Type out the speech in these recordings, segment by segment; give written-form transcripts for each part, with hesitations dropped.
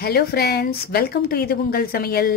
Hello friends, welcome to இது உங்கள் சமையல்.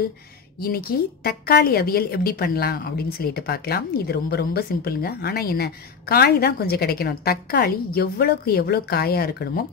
இன்னைக்கு தக்காளி அவியல் எப்படி பண்ணலாம் அப்படின்னு சொல்லிட்டு பார்க்கலாம். இது ரொம்ப ரொம்ப சிம்பிளுங்க. ஆனால் என்ன, காய் தான் கொஞ்சம் கிடைக்கணும். தக்காளி எவ்வளோக்கு எவ்வளோ காயாக இருக்கணுமோ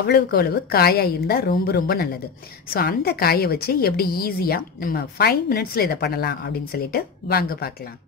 அவ்வளவுக்கு அவ்வளவு காயாக இருந்தால் ரொம்ப ரொம்ப நல்லது. ஸோ அந்த காயை வச்சு எப்படி ஈஸியாக நம்ம 5 மினிட்ஸில் இதை பண்ணலாம் அப்படின்னு சொல்லிட்டு வாங்க பார்க்கலாம்.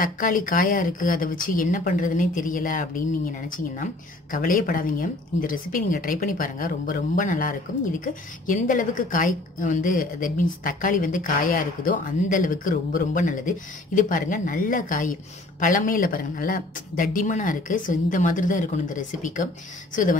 தக்காளி காயாக இருக்குது, அதை வச்சு என்ன பண்ணுறதுனே தெரியலை அப்படின்னு நீங்கள் நினச்சிங்கன்னா கவலையே படாதீங்க. இந்த ரெசிபி நீங்கள் ட்ரை பண்ணி பாருங்கள், ரொம்ப ரொம்ப நல்லாயிருக்கும். இதுக்கு எந்த அளவுக்கு காய் தட் மீன்ஸ் தக்காளி காயாக இருக்குதோ அந்த அளவுக்கு ரொம்ப ரொம்ப நல்லது. இது பாருங்கள், நல்ல காய், பழமே இல்லை பாருங்கள், நல்லா தட்டிமனாக இருக்குது. ஸோ இந்த மாதிரி தான் இருக்கணும் இந்த ரெசிபிக்கு. ஸோ இதை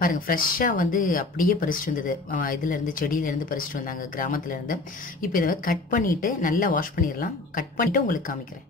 பாருங்கள், ஃப்ரெஷ்ஷாக அப்படியே பறிச்சிட்டு வந்தது, இதுலேருந்து செடியிலேருந்து பறிச்சிட்டு வந்தாங்க கிராமத்துலேருந்து. இப்போ இதை கட் பண்ணிவிட்டு நல்லா வாஷ் பண்ணிடலாம். கட் பண்ணிவிட்டு உங்களுக்கு காமிக்கிறேன்.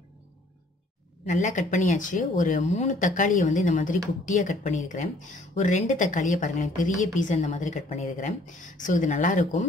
நல்லா கட் பண்ணியாச்சு. ஒரு 3 தக்காளியை இந்த மாதிரி குட்டியாக கட் பண்ணியிருக்கிறேன். ஒரு 2 தக்காளியை பாருங்களேன், பெரிய பீஸை இந்த மாதிரி கட் பண்ணியிருக்கிறேன். ஸோ இது நல்லாயிருக்கும்,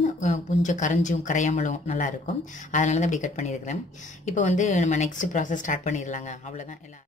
கொஞ்சம் கரையாமலும் நல்லாயிருக்கும். அதனால தான் அப்படி கட் பண்ணியிருக்கிறேன். இப்போ நம்ம நெக்ஸ்ட் ப்ராசஸ் ஸ்டார்ட் பண்ணிடலாங்க. அவ்வளோதான். எல்லாம்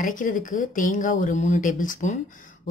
அரைக்கிறதுக்கு தேங்காய் ஒரு 3 டேபிள் ஸ்பூன்,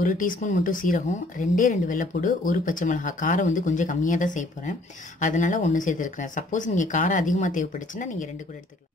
1 டீஸ்பூன் மட்டும் சீரகம், 2 வெள்ளைப்பூடு, 1 பச்சை மிளகாய். காரம் கொஞ்சம் கம்மியாக தான் செய்ய போகிறேன், அதனால 1 சேர்த்துருக்கிறேன். சப்போஸ் நீங்கள் காரம் அதிகமாக தேவைப்பட்டுச்சுன்னா நீங்கள் 2 கூட எடுத்துக்கலாம்.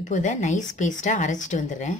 இப்போ இதை நைஸ் பேஸ்ட்டாக அரைச்சிட்டு வந்துடுறேன்.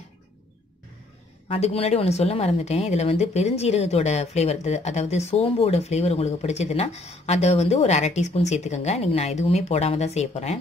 அதுக்கு முன்னாடி ஒன்று சொல்ல மறந்துட்டேன். இதில் பெருஞ்சீரகத்தோட ஃப்ளேவர், அதாவது சோம்போட ஃப்ளேவர் உங்களுக்கு பிடிச்சதுன்னா அதை ஒரு 1/2 டீஸ்பூன் சேர்த்துக்கோங்க. இன்றைக்கி நான் எதுவுமே போடாமல் தான் செய்ய போகிறேன்.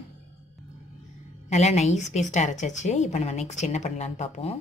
நல்லா நைஸ் பேஸ்ட்டாக அரைச்சாச்சு. இப்போ நம்ம நெக்ஸ்ட் என்ன பண்ணலான்னு பார்ப்போம்.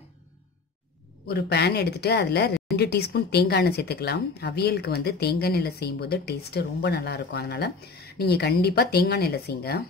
ஒரு பேன் எடுத்துகிட்டு அதில் 2 டீஸ்பூன் தேங்காய் எண்ணெய் சேர்த்துக்கலாம். அவியலுக்கு தேங்காய் எண்ணெயில் செய்யும்போது டேஸ்ட்டு ரொம்ப நல்லாயிருக்கும். அதனால் நீங்கள் கண்டிப்பாக தேங்காய் எண்ணெயில் செய்யுங்க.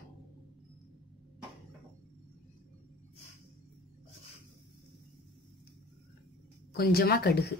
கொஞ்சமாக கடுகு,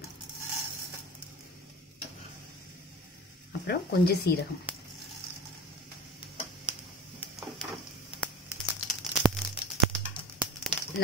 அப்புறம் கொஞ்சம் சீரகம்,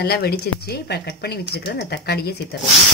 நல்லா வெடிச்சிருச்சு. இப்போ கட் பண்ணி வச்சிருக்கிற அந்த தக்காளியை சேர்த்துடலாம்.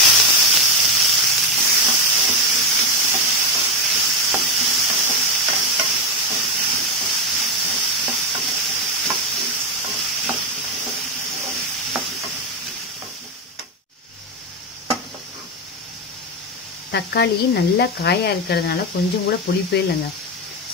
தக்காளி நல்லா காயாக இருக்கிறதுனால கொஞ்சம் கூட புளிப்பே இல்லைங்க.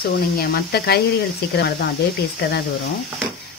ஸோ நீங்கள் மற்ற காய்கறிகள் சேர்க்குற மாதிரி தான், அதே டேஸ்ட்டில் தான் அது வரும்.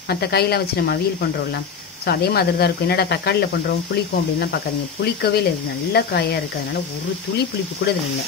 மற்ற காயெல்லாம் வச்சு நம்ம அவியல் பண்ணுறோம்ல, ஸோ அதே மாதிரி தான் இருக்கும். என்னடா தக்காளியில் பண்ணுறோம் புளிக்கும் அப்படின்லாம் பார்க்காதீங்க, புளிக்கவே இல்லை. இது நல்லா காயாக இருக்கிறதுனால ஒரு துளி புளிப்பு கூட இது இல்லை.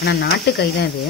ஆனால் நாட்டு காய் தான் இது.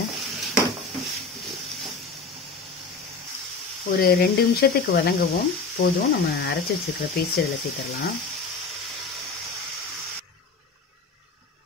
ஒரு 2 நிமிஷத்துக்கு வதங்கவும் போதும். நம்ம அரைச்சி வச்சுருக்கிற பேஸ்ட் இதில் சேர்த்துடலாம்.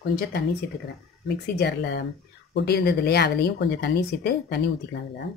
கொஞ்சம் தண்ணி சேர்த்துக்கிறேன். மிக்சி ஜாரில் ஒட்டியிருந்தது இல்லையா, அதுலேயும் கொஞ்சம் தண்ணி சேர்த்து தண்ணி ஊற்றிக்கலாம். அதில்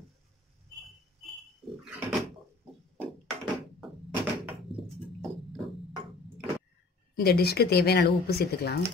இந்த டிஷ்க்கு தேவையான அளவு உப்பு சேர்த்துக்கலாம்.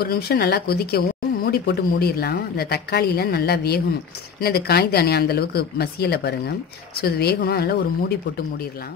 ஒரு நிமிஷம் நல்லா கொதிக்கவும் மூடி போட்டு மூடிடலாம். இந்த தக்காளியெலாம் நல்லா வேகணும். ஏன்னா இந்த காய் தானே அந்தளவுக்கு மசியலை பாருங்கள். ஸோ இது வேகணும், அதனால் ஒரு மூடி போட்டு மூடிடலாம்.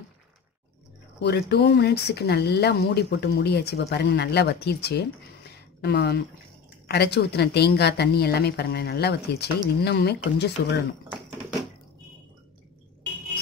ஒரு 2 மினிட்ஸுக்கு நல்லா மூடி போட்டு மூடியாச்சு. இப்போ பாருங்கள், நல்லா வத்திருச்சு. நம்ம அரைச்சி ஊற்றின தேங்காய் தண்ணி எல்லாமே பாருங்களேன் நல்லா வத்திருச்சு. இது இன்னமுமே கொஞ்சம் சுருளணும்.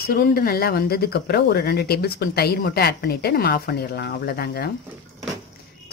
சுருண்டு நல்லா வந்ததுக்கப்புறம் ஒரு 2 டேபிள் ஸ்பூன் தயிர் மட்டும் ஆட் பண்ணிவிட்டு நம்ம ஆஃப் பண்ணிடலாம். அவ்வளோதாங்க,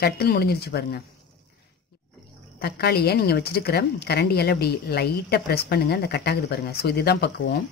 சட்டுன்னு முடிஞ்சிருச்சு பாருங்கள். தக்காளியை நீங்கள் வச்சுருக்கிற கரண்டியால் அப்படி லைட்டாக ப்ரெஸ் பண்ணுங்கள், அந்த கட்டாகுது பாருங்கள். ஸோ இதுதான் பக்குவம்.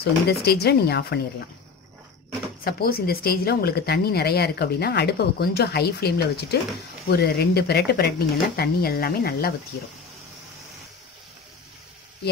ஸோ இந்த ஸ்டேஜில் நீங்கள் ஆஃப் பண்ணிடலாம். சப்போஸ் இந்த ஸ்டேஜில் உங்களுக்கு தண்ணி நிறையா இருக்குது அப்படின்னா அடுப்பை கொஞ்சம் ஹை ஃப்ளேமில் வச்சுட்டு ஒரு 2 பிரட்டினீங்கன்னா தண்ணி எல்லாமே நல்லா வற்றிடும்.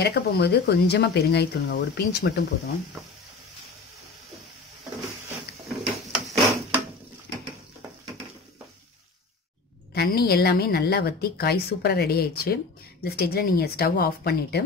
இறக்க போகும்போது கொஞ்சமாக பெருங்காயத்தூளுங்க, ஒரு பிஞ்ச் மட்டும் போதும். தண்ணி எல்லாமே நல்லா வற்றி காய் சூப்பராக ரெடி ஆயிடுச்சு. இந்த ஸ்டேஜில் நீங்கள் ஸ்டவ் ஆஃப் பண்ணிவிட்டு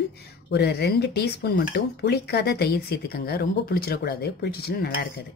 ஒரு 2 டீஸ்பூன் மட்டும் புளிக்காத தயிர் சேர்த்துக்கோங்க. ரொம்ப புளிச்சிடக்கூடாது, புளிச்சிச்சுன்னா நல்லா இருக்காது.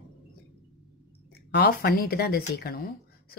ஆஃப் பண்ணிட்டு தான் அதை சேர்க்கணும். ஸோ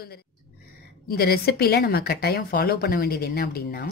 இந்த ரெசிப்பியில் நம்ம கட்டாயம் ஃபாலோ பண்ண வேண்டியது என்ன அப்படின்னா,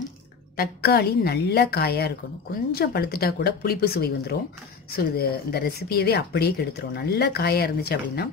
தக்காளி நல்லா காயாக இருக்கணும். கொஞ்சம் பழுத்துட்டா கூட புளிப்பு சுவை வந்துடும். ஸோ இந்த ரெசிபியவே அப்படியே கெடுத்துரும். நல்லா காயாக இருந்துச்சு அப்படின்னா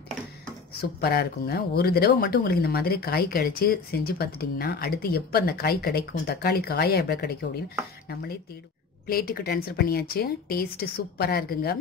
சூப்பராக இருக்குங்க. ஒரு தடவை மட்டும் உங்களுக்கு இந்த மாதிரி காய் கிடைச்சி செஞ்சு பார்த்துட்டிங்கன்னா அடுத்து எப்போ அந்த காய் கிடைக்கும், தக்காளி காயாக எப்போ கிடைக்கும் அப்படின்னு நம்மளே தேடும். பிளேட்டுக்கு ட்ரான்ஸ்ஃபர் பண்ணியாச்சு. டேஸ்ட் சூப்பராக இருக்குங்க.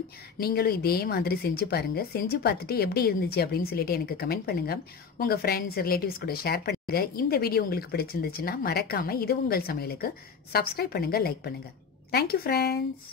நீங்களும் இதே மாதிரி செஞ்சு பாருங்க. செஞ்சு பார்த்துட்டு எப்படி இருந்துச்சு அப்படின்னு சொல்லிட்டு எனக்கு கமெண்ட் பண்ணுங்க. உங்க ஃப்ரெண்ட்ஸ் ரிலேட்டிவ்ஸ் கூட ஷேர் பண்ணுங்க. இந்த வீடியோ உங்களுக்கு பிடிச்சிருந்துச்சுன்னா மறக்காம இது உங்கள் சமையலுக்கு சப்ஸ்கிரைப் பண்ணுங்க, லைக் பண்ணுங்க. Thank you friends.